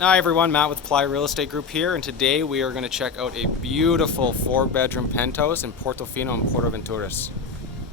Hi everyone, Matt with Ply Real Estate Group here, and today we are going to check out a beautiful 4-bedroom penthouse in Portofino and Portoventuras.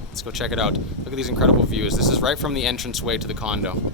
Let's go check it out. Look at these incredible views. This is right from the entranceway to the condo.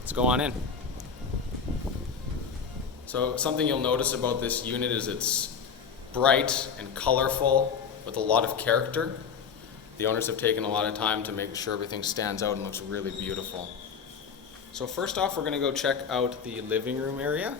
Let's go on in. So something you'll notice about this unit is it's bright and colorful with a lot of character. The owners have taken a lot of time to make sure everything stands out and looks really beautiful. So first off, we're going to go check out the living room area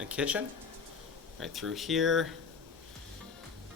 and kitchen. Right through here.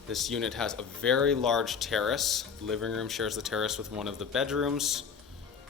This unit has a very large terrace. The living room shares the terrace with one of the bedrooms.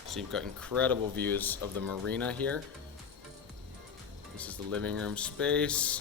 So you've got incredible views of the marina here. This is the living room space.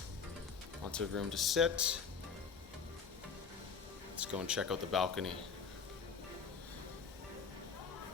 Lots of room to sit. Let's go and check out the balcony.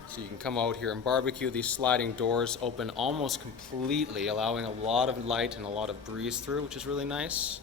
So you can come out here and barbecue. These sliding doors open almost completely, allowing a lot of light and a lot of breeze through, which is really nice.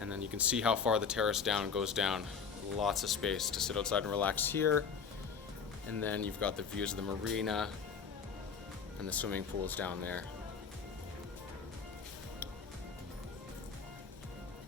And then you can see how far the terrace goes down. Lots of space to sit outside and relax here. And then you've got the views of the marina and the swimming pools down there.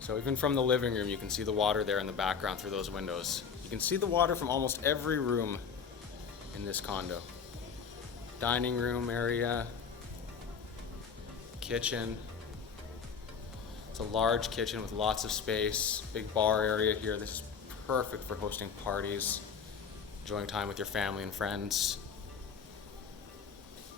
So even from the living room, you can see the water there in the background through those windows. You can see the water from almost every room in this condo. Dining room area, kitchen. It's a large kitchen with lots of space, big bar area here. This is perfect for hosting parties, enjoying time with your family and friends.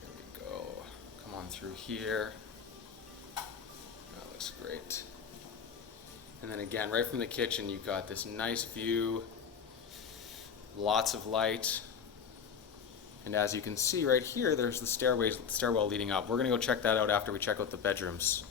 There we go. Come on through here. That looks great. And then again, right from the kitchen, you've got this nice view, lots of light. And as you can see right here, there's the stairwell leading up. We're going to go check that out after we check out the bedrooms.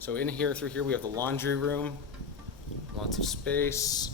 So in here, through here, we have the laundry room. Lots of space.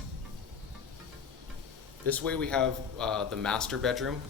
This way we have the master bedroom.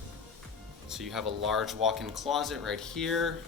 So you have a large walk-in closet right here.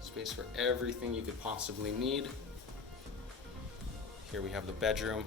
Space for everything you could possibly need. Here we have the bedroom.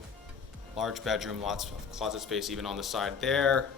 Large bedroom, lots of closet space even on the side there.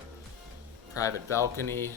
Private balcony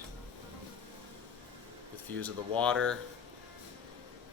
with views of the water,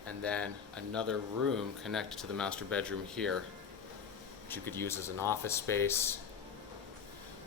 and then another room connected to the master bedroom here, which you could use as an office space.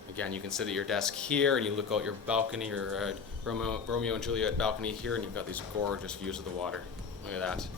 Again, you can sit at your desk here and you look out your balcony, your Romeo and Juliet balcony here, and you've got these gorgeous views of the water. Look at that.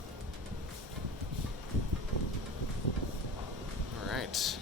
All right.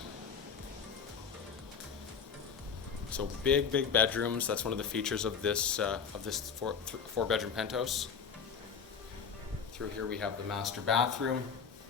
So big bedrooms. That's one of the features of this four-bedroom penthouse. Through here we have the master bathroom,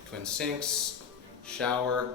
twin sinks, shower,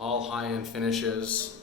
all high-end finishes,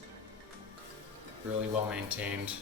really well maintained.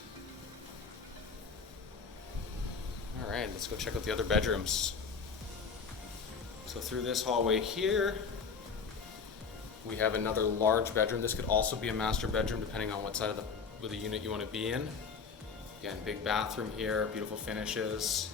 All right, let's go check out the other bedrooms. So through this hallway here, we have another large bedroom. This could also be a master bedroom depending on what side of the unit you want to be in. Again, big bathroom here, beautiful finishes.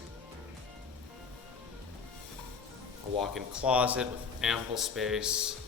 A walk-in closet with ample space.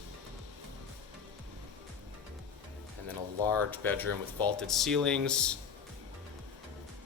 And then a large bedroom with vaulted ceilings.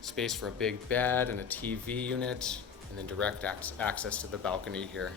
Space for a big bed and a TV unit. And then direct access to the balcony here.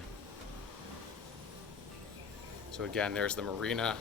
So again, there's the marina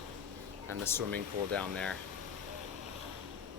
and the swimming pool down there.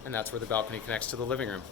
And that's where the balcony connects to the living room.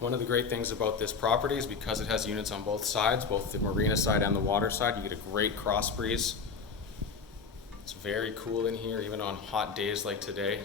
One of the great things about this property is because it has units on both sides, both the marina side and the water side, you get a great cross breeze. It's very cool in here, even on hot days like today.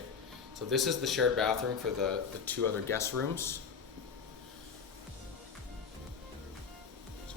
So this is the shared bathroom for the two other guest rooms.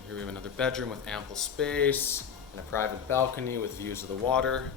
Here we have another bedroom with ample space and a private balcony with views of the water.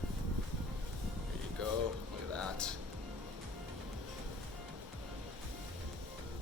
There you go, look at that.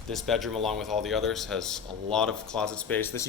This bedroom, along with all the others, has a lot of closet space. This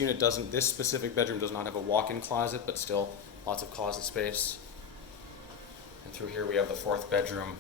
specific bedroom does not have a walk-in closet, but still lots of closet space. And through here we have the fourth bedroom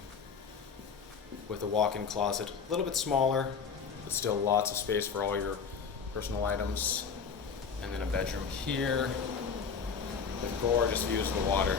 with a walk-in closet, a little bit smaller, but still lots of space for all your personal items. And then a bedroom here with gorgeous views of the water.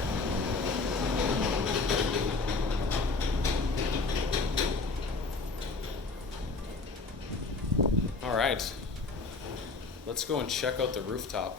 All right, let's go and check out the rooftop.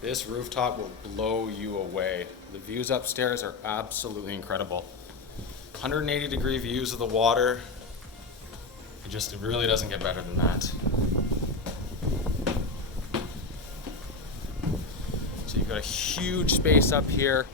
This rooftop will blow you away. The views upstairs are absolutely incredible. 180-degree views of the water. It really doesn't get better than that. So you've got a huge space up here,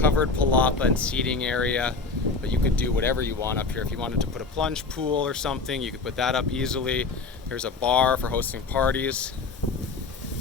covered palapa and seating area, but you could do whatever you want up here. If you wanted to put a plunge pool or something, you could put that up easily. There's a bar for hosting parties,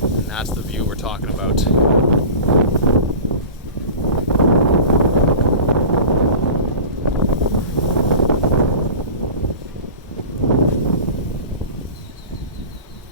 and that's the view we're talking about.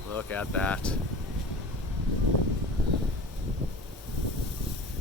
Look at that.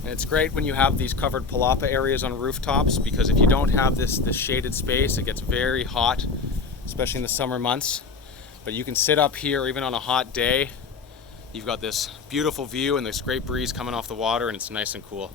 And it's great when you have these covered palapa areas on rooftops, because if you don't have this shaded space, it gets very hot, especially in the summer months. But you can sit up here even on a hot day. You've got this beautiful view and this great breeze coming off the water, and it's nice and cool.